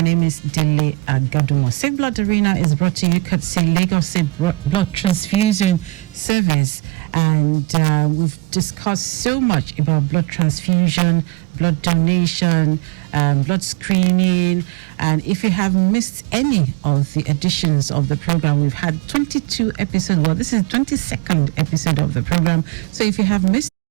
My name is Dele Agadumo. Safe Blood Arena is brought to you courtesy Lagos State Blood Transfusion Service, and we've discussed so much about blood transfusion, blood donation, blood screening, and if you have missed any of the editions of the program, we've had 22 episodes. Well, this is the 22nd episode of the program, so if you have missed,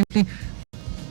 simply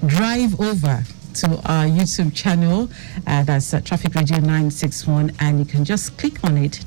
drive over to our YouTube channel, that's Traffic Radio 961, and you can just click on it.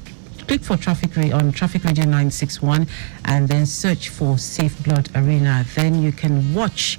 Click for Traffic Radio 961, and then search for Safe Blood Arena. Then you can watch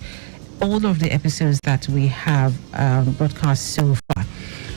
all of the episodes that we have broadcast so far.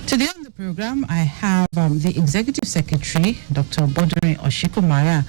Today on the program, I have the Executive Secretary, Dr. Bodunrin Osikomaya,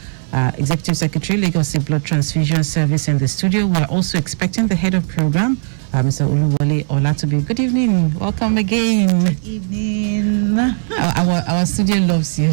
Executive Secretary, Lagos State Blood Transfusion Service, in the studio. We're also expecting the head of program, Mr. Oluwole Olatubi. Good evening. Welcome again. Good evening. Our studio loves you.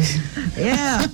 Yeah.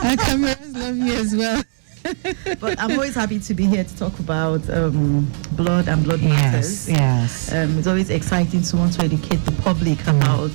Our cameras love you as well. But I'm always happy to be here to talk about blood and blood matters. Yes. It's always exciting to want to educate the public about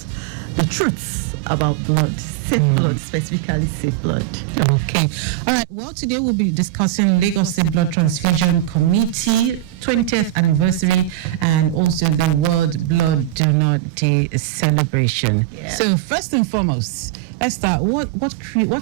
the truths about blood. Safe blood, specifically safe blood. Okay. All right. Well, today we'll be discussing Lagos State Blood Transfusion Committee 20th anniversary and also the World Blood Donor Day celebration. Yeah. So first and foremost, let's start. What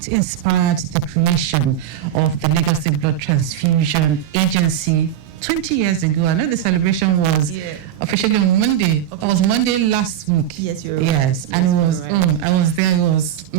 inspired the creation of the Lagos State Blood Transfusion Agency 20 years ago? I know the celebration was officially on Monday. It was Monday last week. Yes, you're right. Yes, and it was. Right. I was there. It was.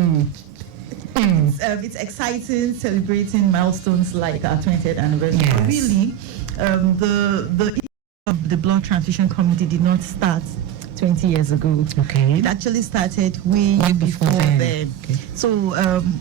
It's exciting celebrating milestones like our 20th anniversary. Yes. But really, the of the Blood Transfusion Committee did not start 20 years ago. Okay. It actually started way before then. Okay. So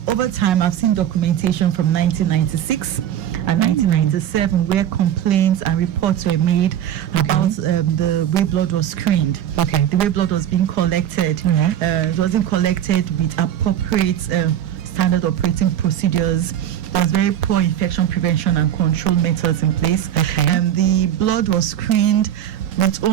over time, I've seen documentation from 1996 and 1997 where complaints and reports were made about the way blood was screened. Okay. The way blood was being collected. It wasn't collected with appropriate standard operating procedures. There was very poor infection prevention and control methods in place. Okay. And the blood was screened with they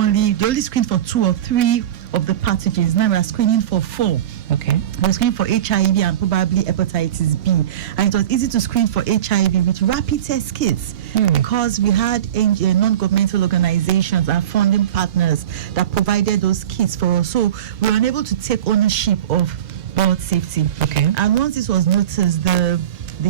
only screened for 2 or 3 of the pathogens. Now we are screening for 4. Okay. We're screening for HIV and probably hepatitis B. And it was easy to screen for HIV with rapid test kits because we had non-governmental organizations and funding partners that provided those kits for us. So we were unable to take ownership of blood safety. Okay. And once this was noticed, the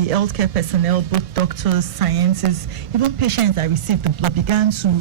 healthcare personnel, both doctors, scientists, even patients that received the blood began to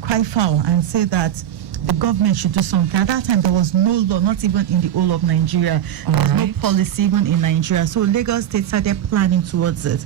cry foul and say that the government should do something. At that time, there was no law, not even in the whole of Nigeria. There was no policy even in Nigeria. So Lagos State started planning towards it.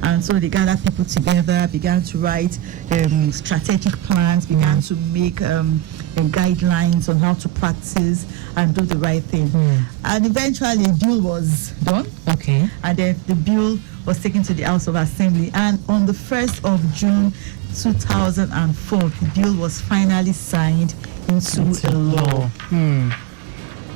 And so they gathered people together, began to write strategic plans, began to make guidelines on how to practice and do the right thing. And eventually a bill was done. Okay. And then the bill was taken to the House of Assembly. And on the 1st of June 2004, the bill was finally signed into a law.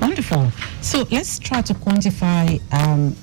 Wonderful. So let's try to quantify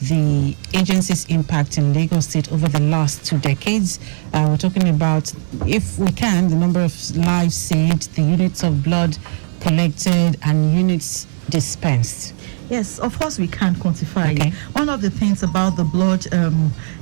the agency's impact in Lagos State over the last 2 decades. We're talking about, if we can, the number of lives saved, the units of blood collected, and units dispensed. Yes, of course we can quantify Okay. it. One of the things about the Blood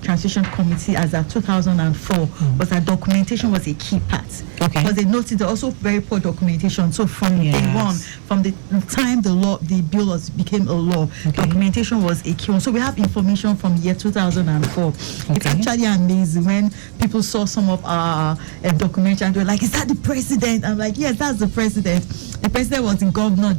Transfusion Committee as of 2004 was that documentation was a key part. Okay. Because they noticed also very poor documentation. So from day one, from the time the bill became a law, documentation was a key one. So we have information from year 2004. It's actually amazing when people saw some of our documentation and they were like, "Is that the president?" I'm like, "Yes, that's the president." The president was in governor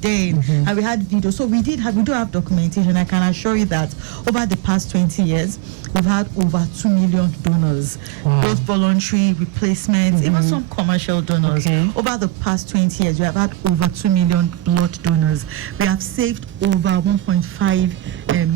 then, and we had videos. So we do have documentation. I can assure you that over the past 20 years, we've had over 2 million donors, both voluntary replacements, even some commercial donors. Over the past 20 years, we have had over 2 million blood donors. We have saved over 1.5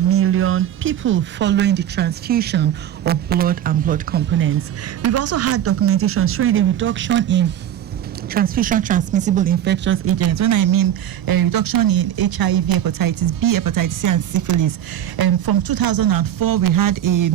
million people following the transfusion of blood and blood components. We've also had documentation showing a reduction in transfusion transmissible infectious agents. When I mean a reduction in HIV, hepatitis B, hepatitis C, and syphilis. From 2004, we had a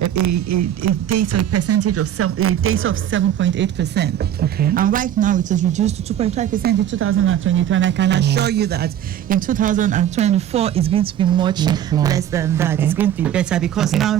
a percentage of a data of 7.8%. Okay. And right now it is reduced to 2.5% in 2023. And I can assure you that in 2024 it's going to be much less than that. Okay. It's going to be better because now,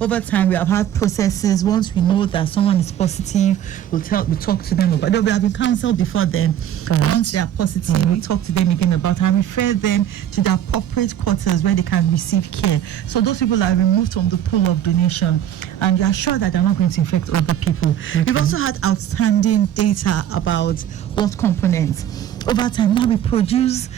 over time we have had processes. Once we know that someone is positive, we talk to them about. We have been counseled before then. Once they are positive, we talk to them again about and refer them to the appropriate quarters where they can receive care. So those people are removed from the pool of donation, and you are sure that they're not going to infect other people. We've also had outstanding data about blood components. Over time, now we produce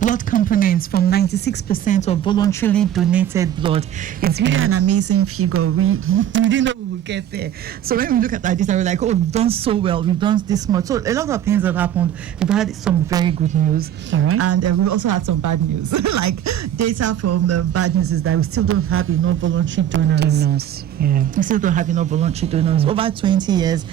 blood components from 96% of voluntarily donated blood. It's really an amazing figure. We didn't know we would get there. So when we look at that data, we're like, oh, we've done so well. We've done this much. So a lot of things have happened. We've had some very good news. All right. And we've also had some bad news. Like data from the bad news is that we still don't have enough voluntary donors. Yeah. We still don't have enough voluntary donors. Over 20 years,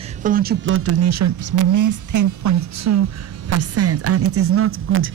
voluntary blood donation remains 10.2%, and it is not good.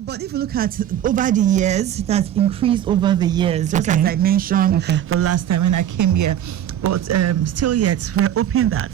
But if you look at over the years, it has increased over the years, just as I mentioned the last time when I came here. But still yet, we're hoping that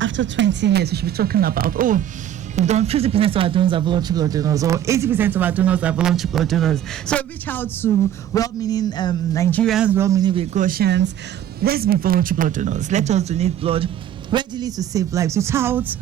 after 20 years, we should be talking about, we've done 50% of our donors are voluntary blood donors, or 80% of our donors are voluntary blood donors. So reach out to well-meaning Nigerians, well-meaning Lagosians. Let's be voluntary blood donors. Let us donate blood readily to save lives without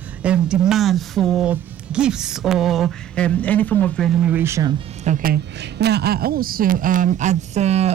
demand for gifts or any form of remuneration. Okay. Now, I also,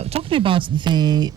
talking about the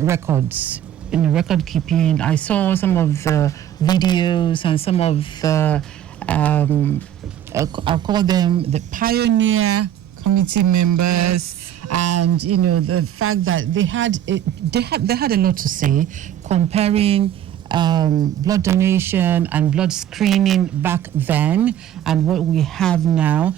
records, in the record keeping, I saw some of the videos and some of the, I'll call them the pioneer committee members, and the fact that they had a lot to say comparing blood donation and blood screening back then and what we have now.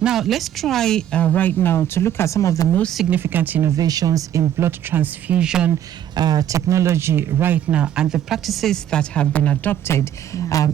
Now, let's try right now to look at some of the most significant innovations in blood transfusion technology right now and the practices that have been adopted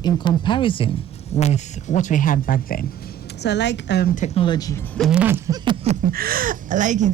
in comparison with what we had back then. So I like technology. I like it.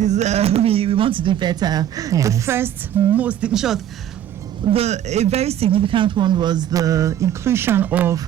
We want to do better. Yes. The first, most, in short, a very significant one was the inclusion of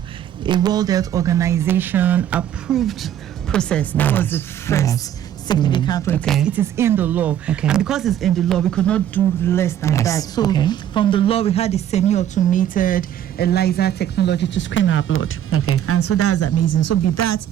a World Health Organization approved process. That was the first significant one. Okay. It is in the law. Okay. And because it's in the law, we could not do less than that. So from the law, we had a semi-automated ELISA technology to screen our blood. Okay. And so that's amazing. So with that,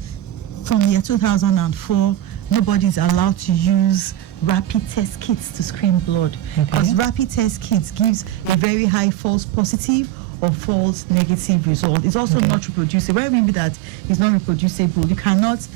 from the year 2004, nobody is allowed to use rapid test kits to screen blood, because rapid test kits gives a very high false positive or false negative result. It's also not reproducible. What I mean by that, it's not reproducible. You cannot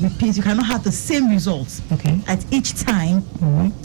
repeat. You cannot have the same results at each time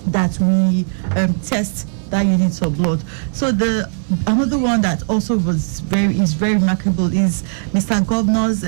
that we test that unit of blood. So another one that also is very remarkable is Mr. Governor's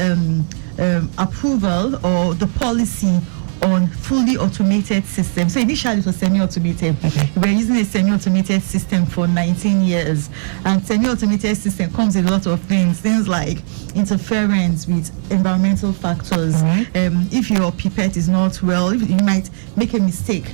approval or the policy on fully automated system. So initially it was semi-automated. We were using a semi-automated system for 19 years. And semi-automated system comes with a lot of things like interference with environmental factors. If your pipette is not well, you might make a mistake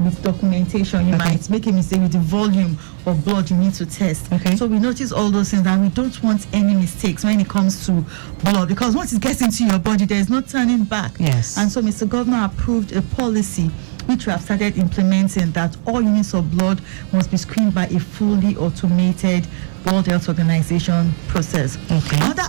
with documentation. You might make a mistake with the volume of blood you need to test. So we notice all those things, and we don't want any mistakes when it comes to blood, because once it gets into your body, there is no turning back. And so Mr. Governor approved a policy which we have started implementing, that all units of blood must be screened by a fully automated World Health Organization process. Another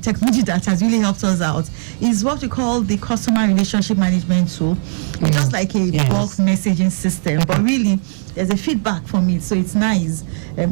technology that has really helped us out is what we call the customer relationship management tool. It's just like a bulk messaging system, but really there's a feedback from it, so it's nice.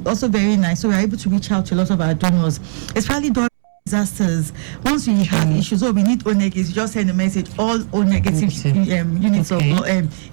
Also very nice. So we're able to reach out to a lot of our donors, especially during disasters. Once we have issues, we need O negatives, you just send a message, all O negative units of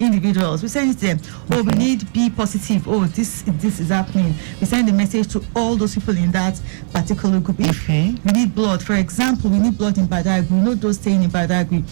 individuals. We send it to them. We need B positive. This is happening. We send a message to all those people in that particular group. If we need blood, for example, we need blood in Badagry, we know those staying in Badagry,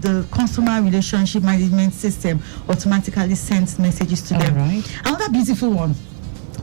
the customer relationship management system automatically sends messages to them. Another beautiful one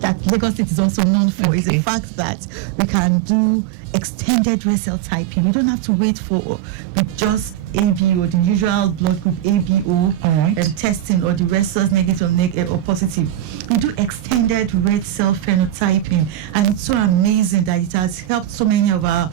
that Lagos State is also known for is the fact that we can do extended red cell typing. We don't have to wait for with just ABO, the usual blood group ABO testing, or the red cells negative or positive. We do extended red cell phenotyping, and it's so amazing that it has helped so many of our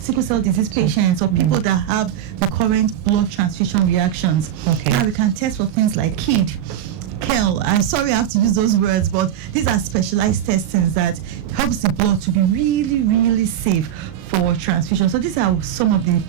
sickle cell disease patients or people that have recurrent blood transfusion reactions. Now we can test for things like KID, KEL. I'm sorry I have to use those words, but these are specialized testings that helps the blood to be really, really safe for transfusion. So these are some of the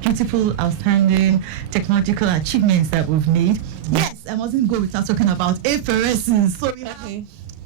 beautiful, outstanding technological achievements that we've made. Yes, I mustn't go without talking about apheresis. So we have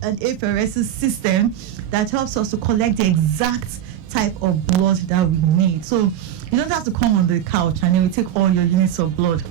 an apheresis system that helps us to collect the exact type of blood that we need. So you don't have to come on the couch and then we take all your units of blood.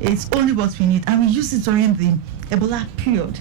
It's only what we need, and we use it during the Ebola period.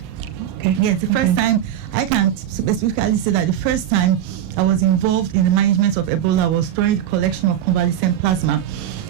Yes, the first time, I can specifically say that the first time I was involved in the management of Ebola was during the collection of convalescent plasma.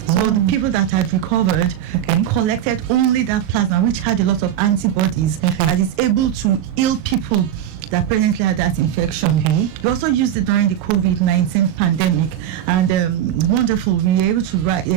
So the people that had recovered collected only that plasma, which had a lot of antibodies that is able to heal people that presently had that infection. We also used it during the COVID-19 pandemic, and wonderful, we were able to be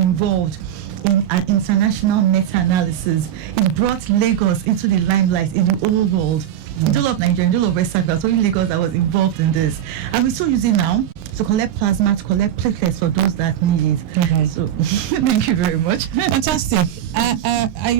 involved in an international meta-analysis. It brought Lagos into the limelight in the whole world. In the whole of Nigeria, in the whole of West Africa, so in Lagos that was involved in this. And we still use it now to collect plasma, to collect platelets for those that need it. So thank you very much. Fantastic.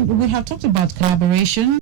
We have talked about collaboration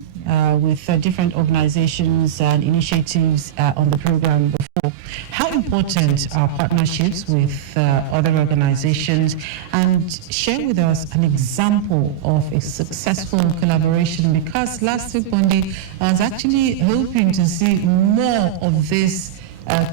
with different organizations and initiatives on the program before. How important are partnerships with other organizations? And share with us an example of a successful collaboration, because last week Monday I was actually hoping to see more of this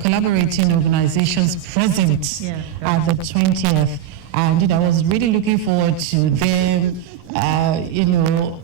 collaborating organizations present at the 20th. And I was really looking forward to them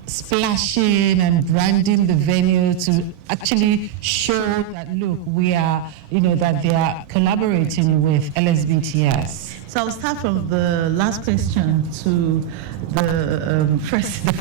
splashing and branding the venue to actually show that, look, we are, that they are collaborating with LSBTS. So I'll start from the last question to the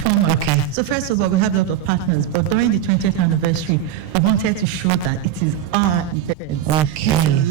former. So first of all, we have a lot of partners, but during the 20th anniversary, we wanted to show that it is our event.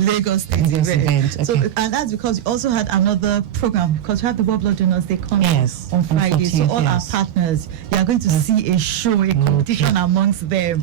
Lagos State event. So, and that's because we also had another program, because we have the World Blood Donors Day coming on Friday. So all our partners, you are going to see a show, a competition amongst them.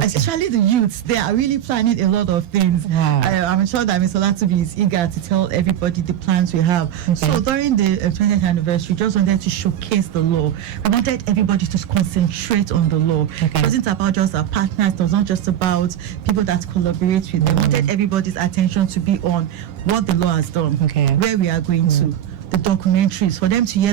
Especially the youths, they are really planning a lot of things. I'm sure that Ms. Olatubi is eager to tell everybody the plans we have. So during the 20th anniversary, we just wanted to showcase the law. We wanted everybody to concentrate on the law. It wasn't about just our partners, it was not just about people that collaborate with them. We wanted everybody's attention to be on what the law has done, where we are going to, the documentaries, for them to hear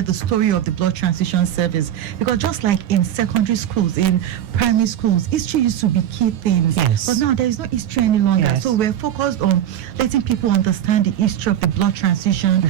the story of the blood transfusion service. Because just like in secondary schools, in primary schools, history used to be key things. But now there is no history any longer. So we're focused on letting people understand the history of the blood transfusion.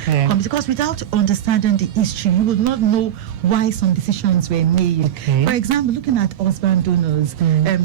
Because without understanding the history, you would not know why some decisions were made. For example, looking at husband donors,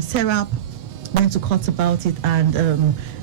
Sarah went to court about it, and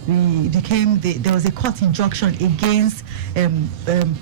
there was a court injunction against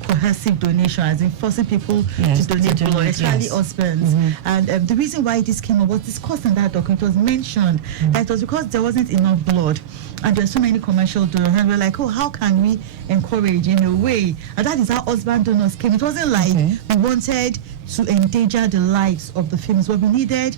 coercive donation, as in forcing people to donate blood, especially husbands. And the reason why this came up was discussed in that document. It was mentioned that it was because there wasn't enough blood, and there are so many commercial donors, and we're like, how can we encourage in a way? And that is how husband donors came. It wasn't like we wanted to endanger the lives of the females, but we needed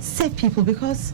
safe people, because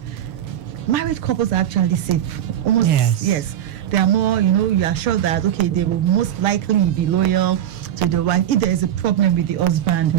married couples are actually safe. Almost, yes. They are more, you are sure that, they will most likely be loyal to the wife. If there is a problem with the husband,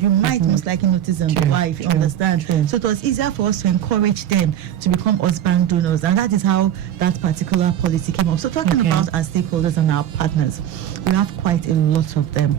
you might most likely notice on the wife, you understand? So it was easier for us to encourage them to become husband donors, and that is how that particular policy came up. So talking about our stakeholders and our partners, we have quite a lot of them.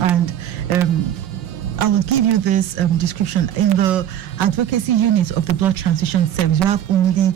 And I will give you this description. In the advocacy unit of the blood transfusion service, we have only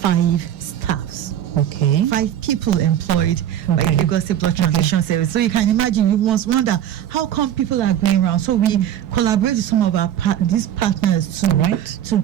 5 staffs. Okay. 5 people employed by Lagos State Blood Transfusion Service. So you can imagine, you must wonder how come people are going around. So we collaborate with some of our these partners to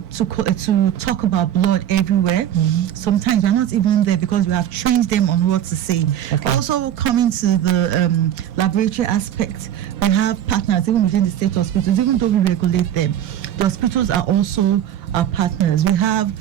talk about blood everywhere. Sometimes we're not even there because we have trained them on what to say. Also, coming to the laboratory aspect, we have partners even within the state hospitals, even though we regulate them. The hospitals are also our partners. We have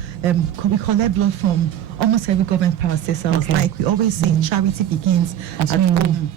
we collect blood from almost every government parastatal. Like we always say, charity begins at home.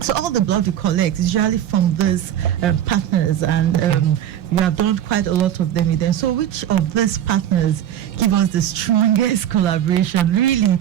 So all the blood we collect is usually from these partners, and we have done quite a lot of them with them. So which of these partners give us the strongest collaboration? Really,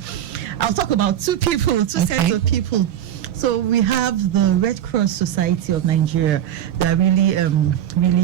I'll talk about two sets of people. So we have the Red Cross Society of Nigeria. They are really,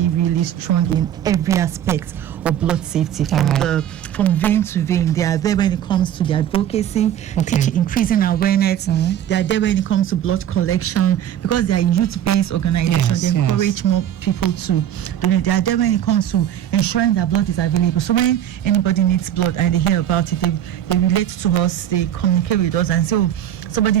really strong in every aspect of blood safety, from vein to vein. They are there when it comes to the advocacy, teaching, increasing awareness. They are there when it comes to blood collection, because they are a youth-based organization. They encourage more people to donate. They are there when it comes to ensuring that blood is available. So when anybody needs blood and they hear about it, they relate to us, they communicate with us and say, oh, somebody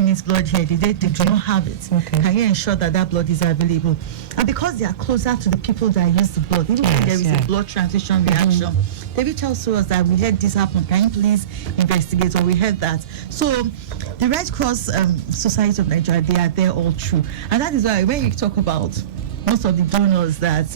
needs blood here, they do not have it. Can you ensure that that blood is available? And because they are closer to the people that use the blood, even when there is a blood transfusion reaction, they reach out to us that we heard this happen, can you please investigate, or we heard that. So the Red Cross Society of Nigeria, they are there all through. And that is why when you talk about most of the donors that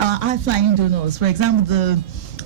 are high-flying donors, for example,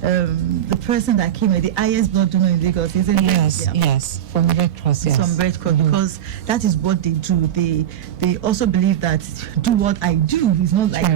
the person that came with the highest blood donor in Lagos is from Red Cross, from Red Cross, because that is what they do. They also believe that do what I do is not like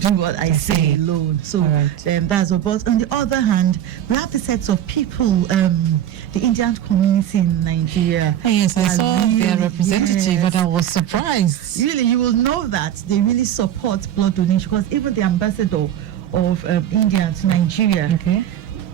do what I say alone. So that's what. But on the other hand, we have the sets of people, the Indian community in Nigeria. Yes, I saw their representative, but I was surprised. Really, you will know that they really support blood donation, because even the ambassador of India to Nigeria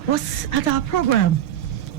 was at our program.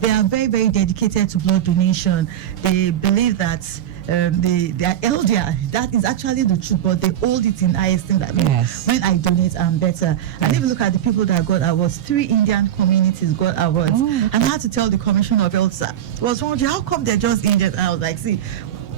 They are very, very dedicated to blood donation. They believe that they are elder. That is actually the truth, but they hold it in high esteem that when I donate, I'm better. And if you look at the people that got awards, 3 Indian communities got awards. And I had to tell the Commissioner of Health, sir, was wondering, how come they're just Indian? And I was like, see,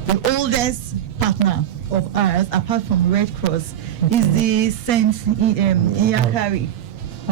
the oldest partner of ours, apart from Red Cross, is the Saint Iyakari.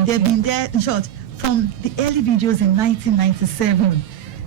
They've been there, in short, from the early videos in 1997.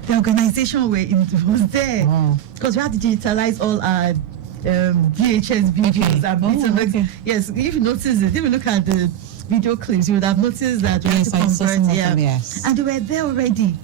The organization was there, because we had to digitalize all our VHS videos and Yes, if you notice it, if you look at the video clips, you would have noticed that we had to convert. And they were there already.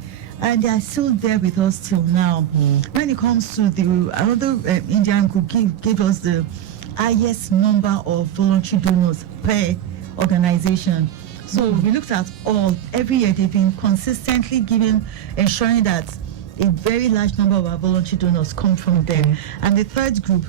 And they are still there with us till now. When it comes to the another Indian group, gave us the highest number of voluntary donors per organization. So we looked at every year they've been consistently ensuring that a very large number of our voluntary donors come from them. And the third group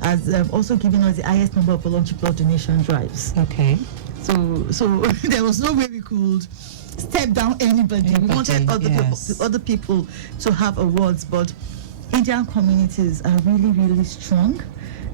has also given us the highest number of voluntary blood donation drives. So there was no way we could step down anybody. We wanted other people to have awards, but Indian communities are really, really strong.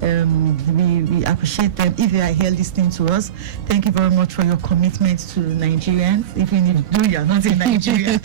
We appreciate them. If they are here listening to us, thank you very much for your commitment to Nigerians, even if you're not in Nigeria.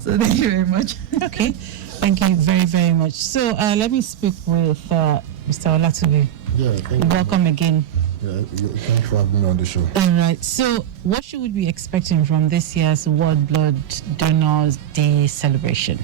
So thank you very much. Thank you very, very much. So let me speak with Mr. Olatubi. Welcome again. Thanks for having me on the show. All right. So, what should we be expecting from this year's World Blood Donors Day celebration?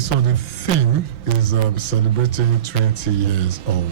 So the theme is celebrating 20 years of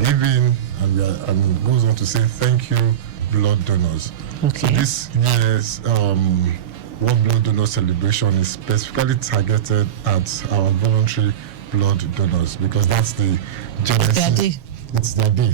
giving, and goes on to say thank you, blood donors. So this year's World Blood Donor celebration is specifically targeted at our voluntary blood donors, because that's the genesis. It's their day.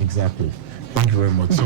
Exactly. Thank you very much. So,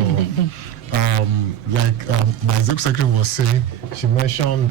my executive secretary was saying, she mentioned,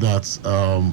that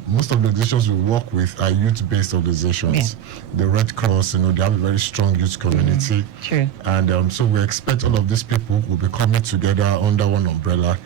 most of the organizations we work with are youth-based organizations. The Red Cross, they have a very strong youth community. And so we expect all of these people will be coming together under one umbrella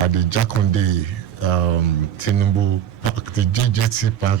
at the Jakonde Tinubu Park, the JJT Park.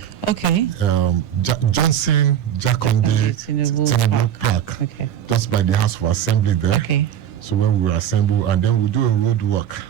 Johnson Jakonde Tinubu Park. Just by the House of Assembly there. So when we will assemble, and then we'll do a road walk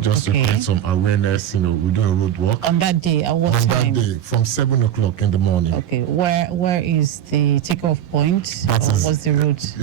just to create some awareness. We do a road walk. On that day, at what time? On that day, from 7 o'clock in the morning. Okay, where is the takeoff point? What's the route?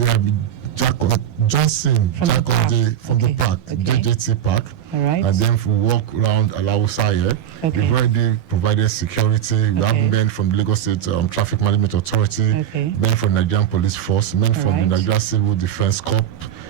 Johnson, from the park, JJT Park. All right. And then we walk around Alausaye. We've already provided security. We have men from the Lagos State Traffic Management Authority, men from Nigerian Police Force, men from the Nigerian Civil Defense Corps,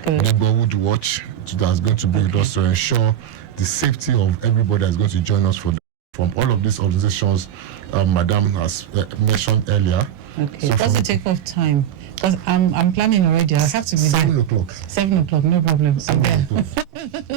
neighborhood watch that's going to be with us to ensure the safety of everybody that's going to join us from all of these organizations Madam has mentioned earlier. Okay. So what's the takeoff time? Because I'm planning already. I have to be 7 o'clock. 7 o'clock, no problem. 7 o'clock.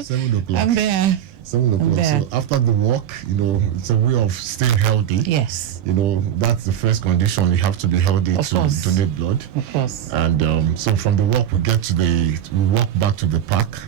7 o'clock. I'm there. 7 o'clock. So after the walk, it's a way of staying healthy. Yes. That's the first condition. You have to be healthy to donate blood. Of course. And so from the walk, we walk back to the park,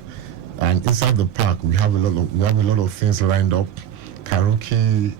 and inside the park we have a lot of things lined up. Karaoke,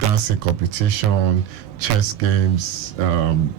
dancing competition, chess games,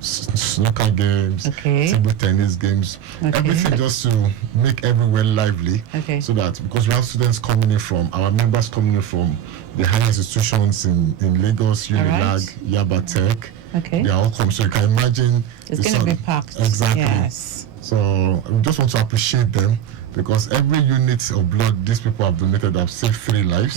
snooker games, table tennis games, everything just to make everywhere lively. So that because we have students coming in from our members coming in from the higher institutions in Lagos, Unilag, Yaba Tech, they are all coming. So you can imagine it's going to be packed. Exactly. Yes. So we just want to appreciate them, because every unit of blood these people have donated have saved 3 lives.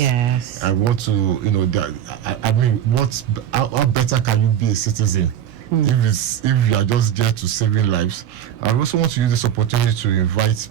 Yes. I want to, how better can you be a citizen if you are just there to saving lives? I also want to use this opportunity to invite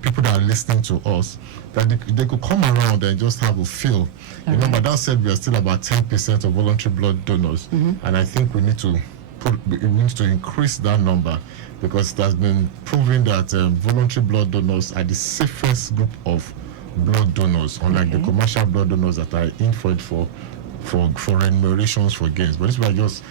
people that are listening to us, that they could come around and just have a feel. Remember, that said, we are still about 10% of voluntary blood donors, and I think we need to increase that number, because it has been proven that voluntary blood donors are the safest group of blood donors, unlike the commercial blood donors that are in for remunerations for gains. But this was just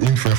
in for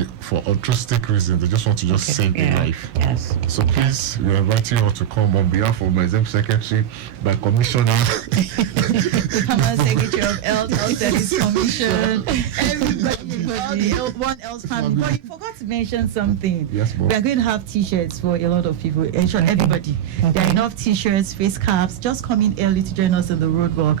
altruistic reasons. They just want to save their life. Yes. So please, we are inviting you all to come on behalf of my executive secretary, my commissioner, the permanent secretary of Health Service Commission, everybody, all the One Else family. But you forgot to mention something. Yes, we are going to have T-shirts for a lot of people. Ensure everybody. There are enough T-shirts, face caps. Just come in early to join us in the road walk.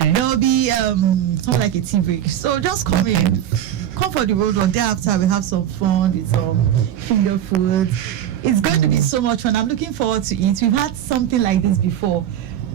There will be something like a tea break. So just come in. Come for the road walk. Thereafter, we have some fun with some finger food. It's going to be so much fun. I'm looking forward to it. We've had something like this before,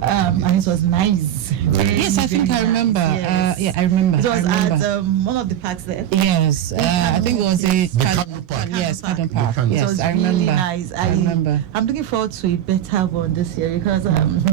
and it was nice. Yes, I think I remember. Yes. I remember. It was at one of the parks there. Yes, I think it was a Park. Yes, Cardon Park. It Yes, was I remember. really nice. I remember. I'm looking forward to a better one this year, because and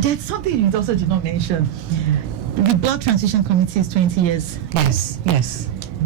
there's something you also did not mention. The Blood Transfusion Committee is 20 years. Yes.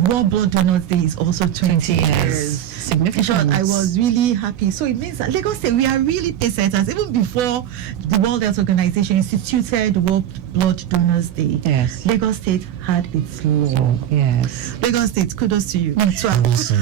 World Blood Donors Day is also 20 years. Significant. I was really happy. So it means that Lagos State, we are really pace setters. Even before the World Health Organization instituted the World Blood Donors Day, Lagos State had its law. Yes. Lagos State, kudos to you. Kudos to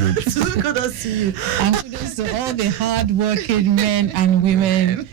you. And kudos to all the hard-working men and women,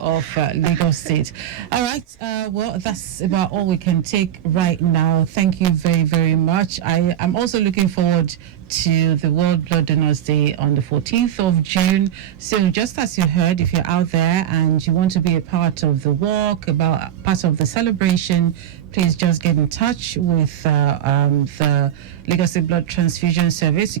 of Lagos State. All right. Well, that's about all we can take right now. Thank you very, very much. I'm also looking forward to the World Blood Donors Day on the 14th of June. So just as you heard, if you're out there and you want to be a part of the walk, part of the celebration, please just get in touch with the Lagos State Blood Transfusion Service. You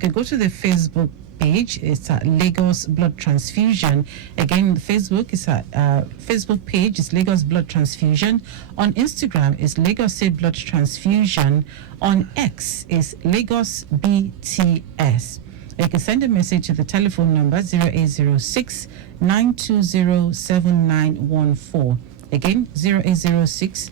can go to the Facebook page. It's at Lagos Blood Transfusion. Again, the Facebook is at Facebook page is Lagos Blood Transfusion. On Instagram is Lagos State Blood Transfusion. On X is Lagos BTS. You can send a message to the telephone number 0806 920 7914. Again, 0806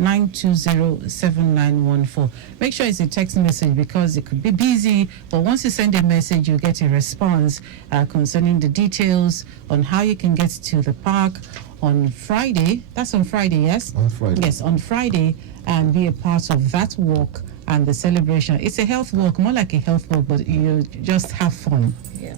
9207914. Make sure it's a text message, because it could be busy, but once you send a message, you'll get a response concerning the details on how you can get to the park on Friday. That's on Friday, yes? On Friday. Yes, on Friday, and be a part of that walk and the celebration. It's a health walk, more like a health walk, but you just have fun.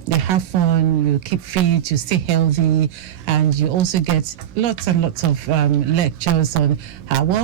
You have fun, you keep fit, you stay healthy, and you also get lots and lots of lectures on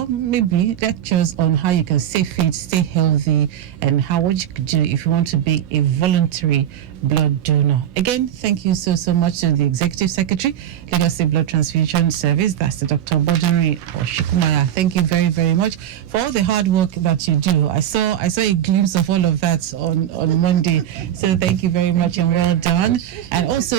maybe lectures on how you can stay fit, stay healthy, and what you could do if you want to be a voluntary blood donor. Again, thank you so much to the Executive Secretary, Lagos State Blood Transfusion Service, that's the Dr. Bodunrin Osikomaya. Thank you very, very much for all the hard work that you do. I saw a glimpse of all of that on Monday, so thank you very much and well done. And also,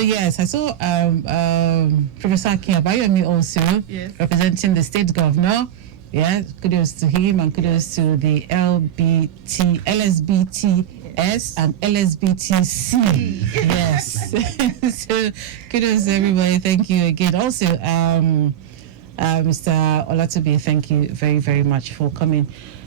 yes, I saw Professor Abayomi also representing the state governor. Yeah, kudos to him and kudos to the LSBTS and LSBTC. Yes. So kudos to everybody. Thank you again. Also, Mr. Olatubi, thank you very, very much for coming.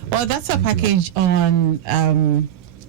Well, that's a package on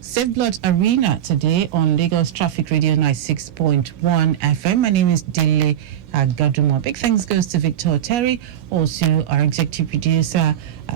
Safe Blood Arena today on Lagos Traffic Radio 96.1 FM. My name is Dele Agadumo. Big thanks goes to Victor Terry, also our executive producer,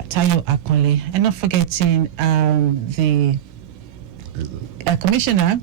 Tayo Akole, and not forgetting the commissioner.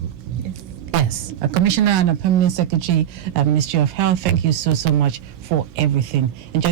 Yes, a commissioner and a permanent secretary, Ministry of Health. Thank you so much for everything. Enjoy